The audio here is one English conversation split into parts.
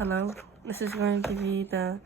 Hello, this is going to be the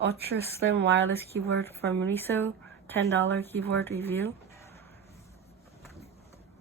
Ultra Slim Wireless Keyboard from Miniso $10 keyboard review.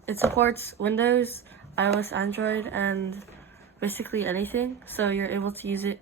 It supports Windows, iOS, Android, and basically anything, so you're able to use it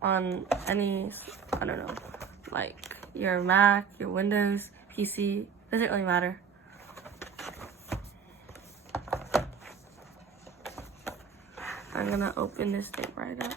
on any, I don't know, like your Mac, your Windows, PC, doesn't really matter. I'm gonna open this thing right up.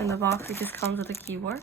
In the box, it just comes with a keyboard.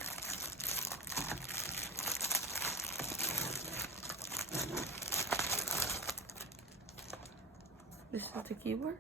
This is the keyboard.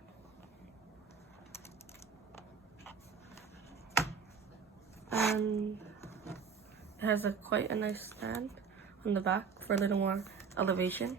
And it has quite a nice stand on the back for a little more elevation.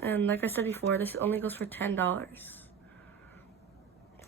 And like I said before, this only goes for $10.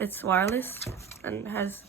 It's wireless and has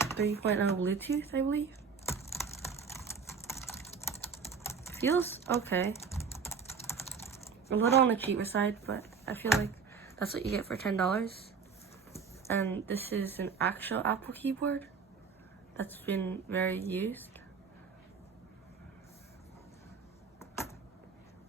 3.0 Bluetooth, I believe. Feels okay. A little on the cheaper side, but I feel like that's what you get for $10. And this is an actual Apple keyboard that's been very used.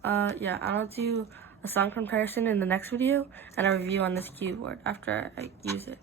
Yeah, I'll do a sound comparison in the next video and a review on this keyboard after I use it.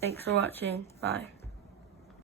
Thanks for watching. Bye.